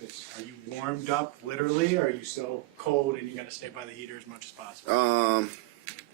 Are you warmed up literally, or are you still cold and you got to stay by the heater as much as possible?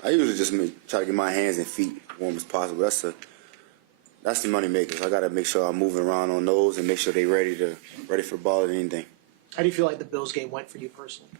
I usually just try to get my hands and feet warm as possible. That's the money makers. I gotta make sure I'm moving around on those and make sure they're ready for the ball or anything. How do you feel like the Bills game went for you personally?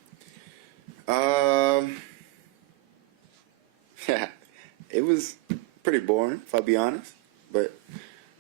Yeah, it was pretty boring, if I'll be honest. But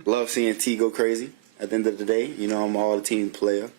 love seeing T go crazy. At the end of the day, you know, I'm all team player.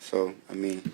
So I mean,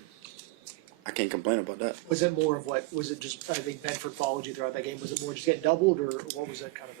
I can't complain about that. Was it more of what was it? Just I think Benford followed you throughout that game. Was it more just getting doubled, or what was that kind of?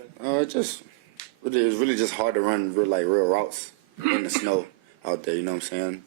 It was really just hard to run real routes in the snow out there. You know what I'm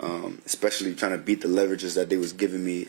saying? Especially trying to beat the leverages that they was giving me.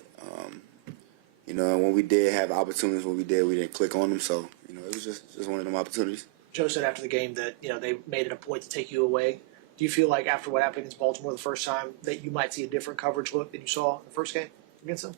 You know, and when we did have opportunities, we didn't click on them. So you know, it was just one of them opportunities. Joe said after the game that they made it a point to take you away. Do you feel like after what happened against Baltimore the first time that you might see a different coverage look than you saw in the first game against them?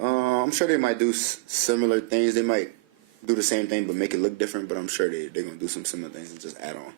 I'm sure they might do similar things. They might do the same thing but make it look different. But I'm sure they're going to do some similar things and just add on.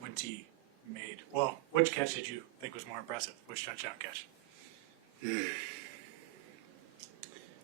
When T made, well, which catch did you think was more impressive? Which touchdown catch?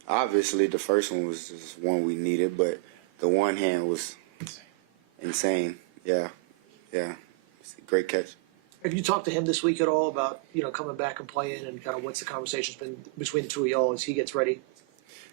Obviously, the first one was just one we needed, but the one hand was insane. Yeah. It's a great catch. Have you talked to him this week at all about coming back and playing and kind of what's the conversation's been between the two of y'all as he gets ready?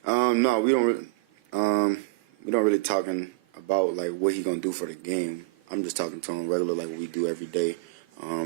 No, we don't really talking about like what he gonna do for the game. I'm just talking to him regular like we do every day,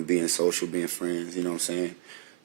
being social, being friends. You know what I'm saying?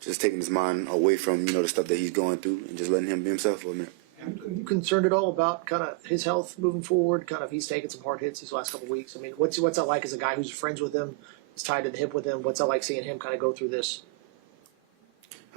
Just taking his mind away from the stuff that he's going through and just letting him be himself for a minute. Are you concerned at all about kind of his health moving forward? Kind of he's taken some hard hits these last couple of weeks. I mean, what's that like as a guy who's friends with him, is tied to the hip with him? What's that like seeing him kind of go through this?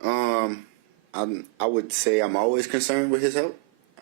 I would say I'm always concerned with his health.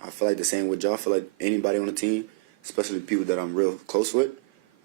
I feel like the same with y'all. I feel like anybody on the team, especially people that I'm real close with.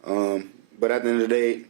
But at the end of the day,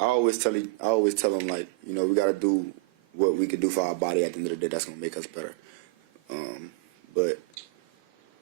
I always tell him like, we got to do what we could do for our body. At the end of the day, that's gonna make us better. But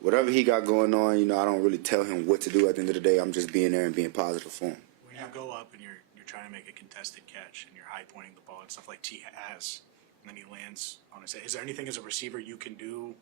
whatever he got going on, I don't really tell him what to do. At the end of the day, I'm just being there and being positive for him. When you go up and you're trying to make a contested catch and you're high pointing the ball and stuff like T has, and then he lands on his head. Is there anything as a receiver you can do?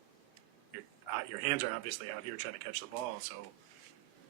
Your hands are obviously out here trying to catch the ball. So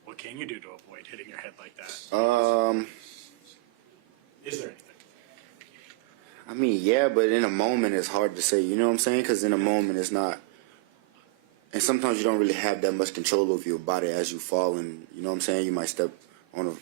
what can you do to avoid hitting your head like that? Is there anything? I mean, yeah, but in a moment it's hard to say, you know what I'm saying? Because in a moment it's not, and sometimes you don't really have that much control over your body as you fall, and you know what I'm saying? You might step on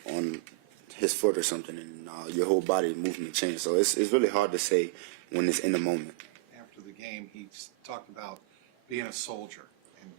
his foot or something, and your whole body movement change. So it's really hard to say when it's in the moment. After the game, he talked about being a soldier, and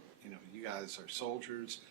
you guys are soldiers.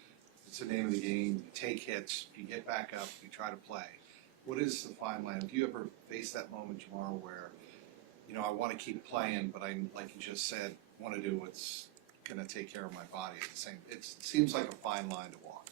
It's the name of the game. You take hits, you get back up, you try to play. What is the fine line? Do you ever face that moment tomorrow where, I want to keep playing, but I, like you just said, want to do what's going to take care of my body at the same? It seems like a fine line to walk.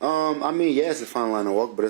I mean, yeah, it's a fine line to walk, but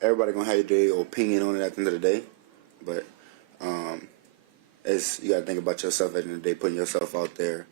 everybody gonna have their opinion on it at the end of the day. But you gotta think about yourself at the end of the day, putting yourself out there,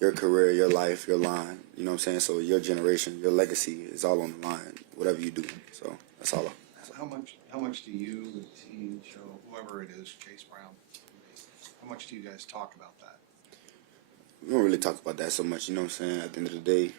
your career, your life, your line. You know what I'm saying? So your generation, your legacy is all on the line. Whatever you do, so that's all. How much do you, the team, Joe, whoever it is, Chase Brown, how much do you guys talk about that? We don't really talk about that so much. You know what I'm saying? At the end of the day,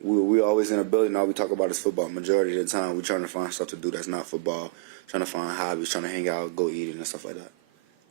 we always in a building. All we talk about is football. Majority of the time, we're trying to find stuff to do that's not football. Trying to find hobbies, trying to hang out, go eat, and stuff like that.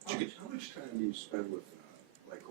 How much time do you spend with, like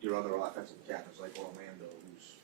your other offensive captains, like Orlando, who's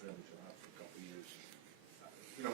been on the job for a couple of years?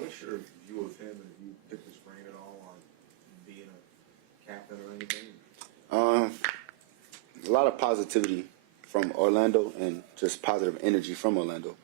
What's your view of him, and have you picked his brain at all on being a captain or anything? A lot of positivity from Orlando and just positive energy from Orlando.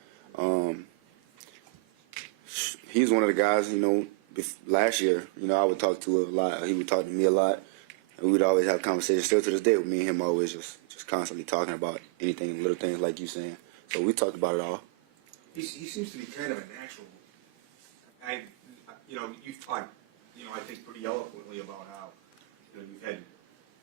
He's one of the guys, last year, I would talk to a lot. He would talk to me a lot. And we would always have conversations. Still to this day, with me and him always just constantly talking about anything, little things like you saying. So we talked about it all. He seems to be kind of a natural. You've talked, I think pretty eloquently about how, you've had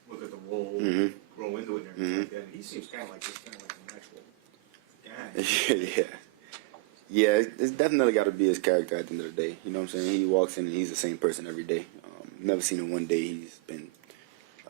look at the role, grow into it, and everything like that. And he seems kind of like a natural guy. Yeah. Yeah, it's definitely got to be his character at the end of the day. You know what I'm saying? He walks in and he's the same person every day. Never seen him one day he's been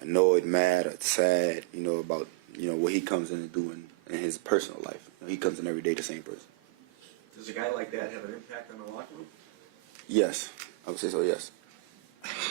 annoyed, mad, or sad, about, what he comes in and do in his personal life. He comes in every day the same person. Does a guy like that have an impact on the locker room? Yes, I would say so, yes.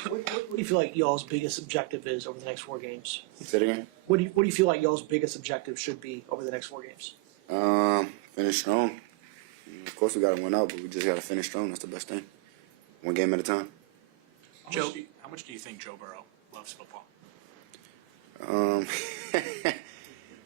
What do you feel like y'all's biggest objective is over the next 4 games? Say it again? What do you feel like y'all's biggest objective should be over the next 4 games? Finish strong. Of course we got to win out, but we just got to finish strong. That's the best thing. One game at a time. How much do you think Joe Burrow loves football?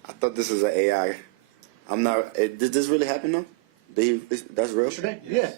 I thought this was an AI. I'm not. Did this really happen though? That's real? Yesterday? Yeah.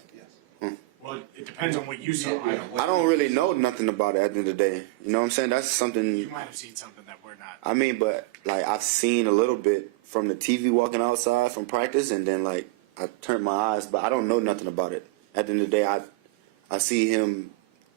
Well, it depends on what you saw. I don't really know nothing about it at the end of the day. You know what I'm saying? That's something. You might have seen something that we're not. I mean, but like I've seen a little bit from the TV walking outside from practice, and then like I turned my eyes, but I don't know nothing about it. At the end of the day, I see him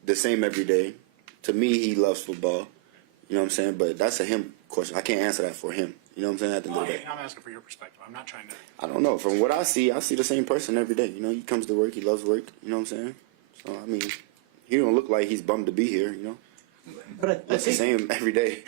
the same every day. To me, he loves football. You know what I'm saying? But that's a him question. I can't answer that for him. You know what I'm saying? At the end of the day, I'm asking for your perspective. I'm not trying to. I don't know. From what I see the same person every day. He comes to work. He loves work. You know what I'm saying? So I mean, he don't look like he's bummed to be here. But I It's the think same every day.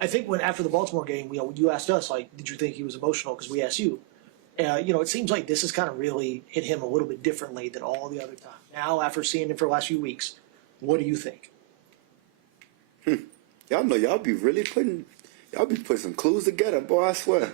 I think when after the Baltimore game, you asked us like, did you think he was emotional? Because we asked you. It seems like this has kind of really hit him a little bit differently than all the other time. Now, after seeing him for the last few weeks, what do you think? Y'all know y'all be putting some clues together, boy. I swear.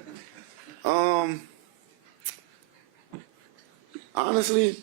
Honestly,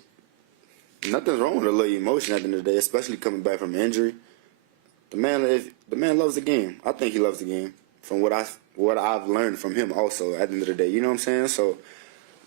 nothing's wrong with a little emotion at the end of the day, especially coming back from injury. The man loves the game. I think he loves the game. From what I've learned from him, also at the end of the day, you know what I'm saying? So,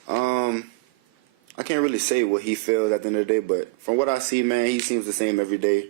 I can't really say what he feels at the end of the day, but from what I see, man, he seems the same every day.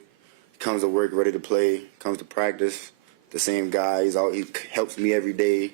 Comes to work ready to play. Comes to practice, the same guy. He helps me every day.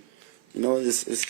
It's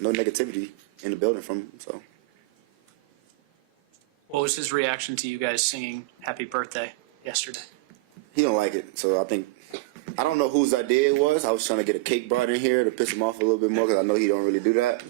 no negativity in the building from him. So. What was his reaction to you guys singing "Happy Birthday" yesterday? He don't like it, so I don't know whose idea it was. I was trying to get a cake brought in here to piss him off a little bit more because I know he don't really do that.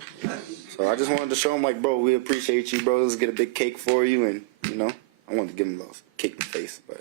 So I just wanted to show him like, bro, we appreciate you, bro. Let's get a big cake for you, and I wanted to give him a little cake in the face, but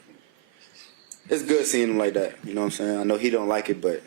it's good seeing him like that. You know what I'm saying? I know he don't like it, but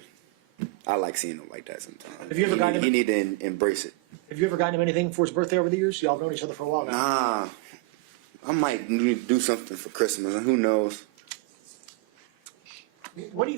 I like seeing him like that sometimes. Have you ever gotten him? He need to embrace it. Have you ever gotten him anything for his birthday over the years? Y'all have known each other for a while now. Nah, I might need to do something for Christmas, and who knows? What do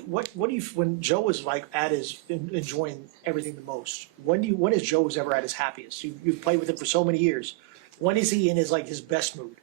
you when Joe is like at his enjoying everything the most? When is Joe ever at his happiest? You've played with him for so many years. When is he in his best mood?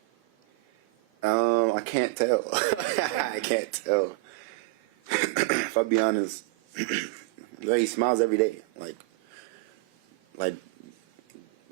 I can't tell. I can't tell. If I be honest, he smiles every day. Like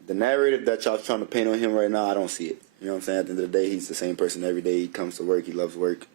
the narrative that y'all trying to paint on him right now, I don't see it. You know what I'm saying? At the end of the day, he's the same person every day. He comes to work. He loves work.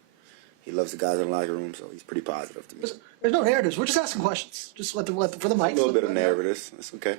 He loves the guys in the locker room, so he's pretty positive to me. There's no narratives. We're just asking questions. Just let for the mic. A little bit of narratives. That's okay.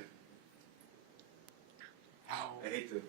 I hate to.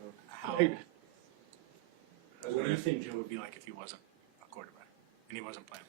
What do you think Joe would be like if he wasn't a quarterback and he wasn't playing?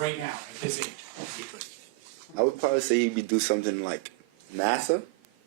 Right now, at his age, if he could. I would probably say he'd be do something like NASA.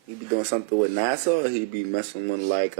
He'd be doing something with NASA, or he'd be messing with like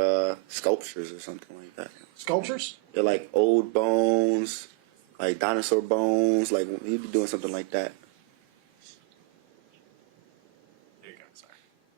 sculptures or something like that. Sculptures? They're like old bones, like dinosaur bones. Like he'd be doing something like that. There you go. Sorry.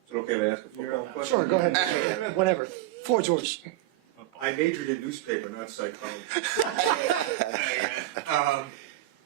Is it okay to ask a football question? Sure, go ahead. Whatever. Floor's yours. I majored in newspaper, not psychology.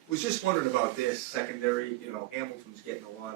Was just wondering about this secondary. Hamilton's getting a lot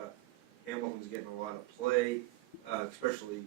of play, especially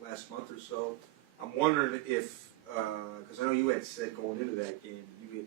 last month or so. I'm wondering if because I know you had said going into that game you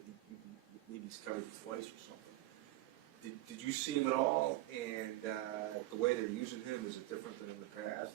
maybe covered twice or something. Did you see him at all? And the way they're using him, is it different than in the past?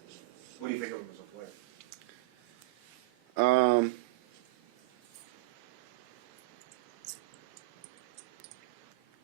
What do you think of him as a player?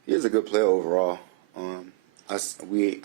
He is a good player overall. I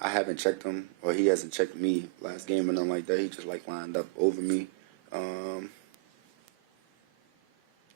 haven't checked him, or he hasn't checked me last game or nothing like that. He just lined up over me,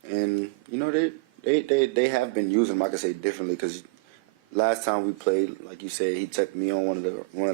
and they have been using him, I could say, differently because last time we played, like you said, he checked me on one of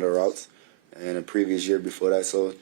the routes, and the previous year before that. So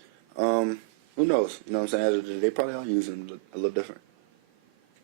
Who knows? You know what I'm saying? They probably all use him a little different.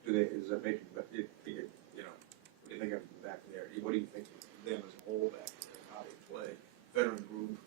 Does that make you, you know, what do you think of back there? What do you think of them as a whole back there, how they play, veteran group?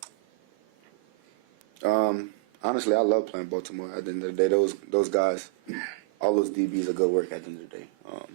Honestly, I love playing Baltimore. At the end of the day, those guys, all those DBs are good work at the end of the day.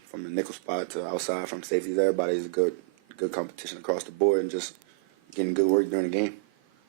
From the nickel spot to outside, from safeties, everybody's good competition across the board and just getting good work during the game.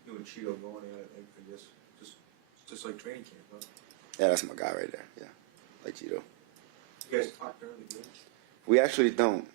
You and Cheeto going at it, I guess, just like training camp, huh? Yeah, that's my guy right there. Yeah, like Cheeto. You guys talk during the game? We actually don't.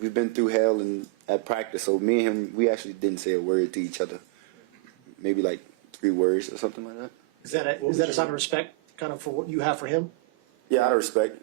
We've been through hell at practice, so me and him, we actually didn't say a word to each other. Maybe like 3 words or something like that. Is that a sign of respect, kind of, for what you have for him? Yeah, out of respect.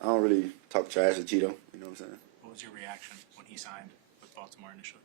I don't really talk trash to Cheeto. You know what I'm saying? What was your reaction when he signed with Baltimore initially?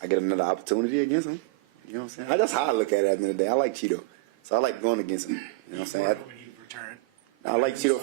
I get another opportunity against him. You know what I'm saying? That's how I look at it at the end of the day. I like Cheeto, so I like going against him. You know what I'm saying? When he returned. I like Cheeto. He was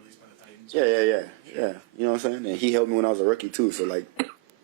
released by the Titans. Yeah. You know what I'm saying? And he helped me when I was a rookie too. So like,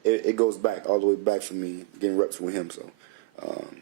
it goes back all the way back for me getting reps with him. So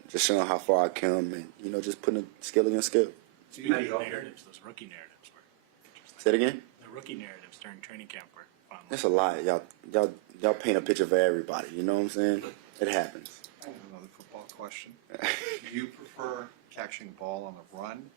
just showing how far I come and just putting a skill against skill. Those narratives, those rookie narratives were interesting. Say it again. The rookie narratives during training camp were fun. That's a lie. Y'all paint a picture for everybody. You know what I'm saying? It happens. I have another football question. Do you prefer catching the ball on the run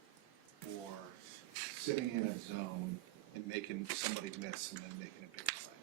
or sitting in a zone and making somebody miss and then making a big play?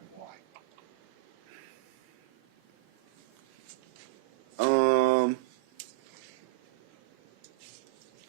And why?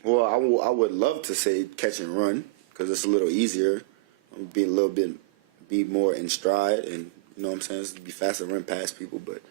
Well, I would love to say catch and run because it's a little easier. Be more in stride, and you know what I'm saying, it's be faster, run past people. But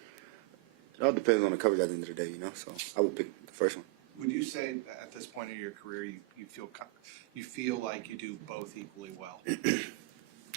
it all depends on the coverage at the end of the day, you know. So I would pick the first one. Would you say that at this point in your career you feel like you do both equally well?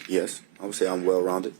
Yes, I would say I'm well rounded.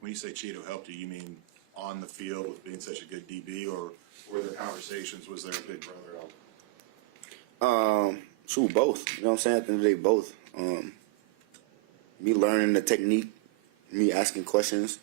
When you say Cheeto helped you, you mean on the field with being such a good DB, or were there conversations? Was there a big brother out? Shoot, both. You know what I'm saying? At the end of the day, both. Me learning the technique, me asking questions,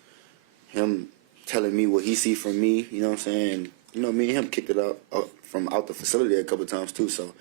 him telling me what he see from me. You know what I'm saying? And, me and him kicked it up from out the facility a couple of times too. So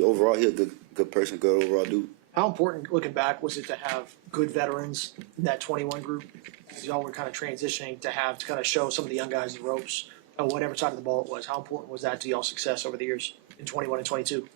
overall, he a good person, good overall dude. How important, looking back, was it to have good veterans in that 21 group? Because y'all were kind of transitioning to kind of show some of the young guys the ropes, on whatever side of the ball it was. How important was that to y'all's success over the years in 21 and 22?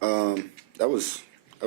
That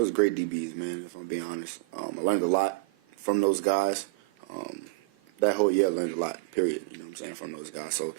was great DBs, man, if I'm being honest. I learned a lot from those guys. That whole year I learned a lot, period, you know what I'm saying, from those guys. So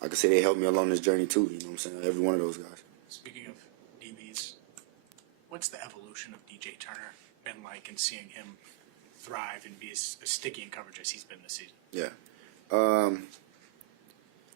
I could say they helped me along this journey too, you know what I'm saying, every one of those guys. Speaking of DBs, what's the evolution of DJ Turner been like, and seeing him thrive and be as sticky in coverage as he's been this season? Yeah.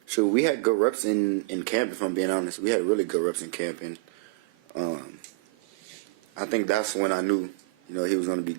So we had good reps in camp, if I'm being honest. We had really good reps in camp, and I think that's when I knew, he was going to be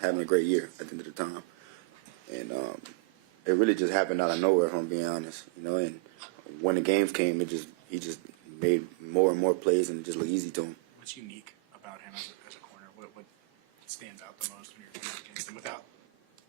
having a great year at the end of the time. And it really just happened out of nowhere, if I'm being honest. And when the games came, he just made more and more plays, and it just looked easy to him. What's unique about him as a corner? What stands out the most when you're going up against him, without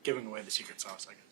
giving away the secret sauce, I guess?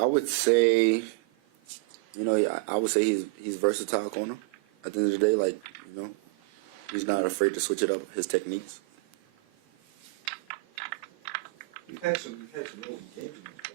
I would say, I would say he's versatile corner. At the end of the day, he's not afraid to switch it up, his techniques. You've had some really good games in this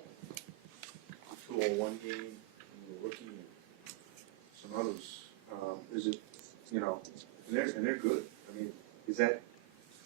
ball. 2-on-1 game, and the rookie, and some others. Is it, and they're good. I mean, is that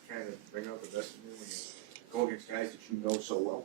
kind of bring out the best in you when you go against guys that you know so well?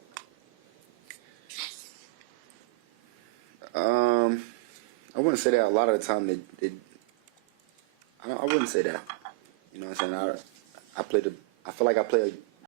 I wouldn't say that. A lot of the time, I wouldn't say that. You know what I'm saying? I feel like I play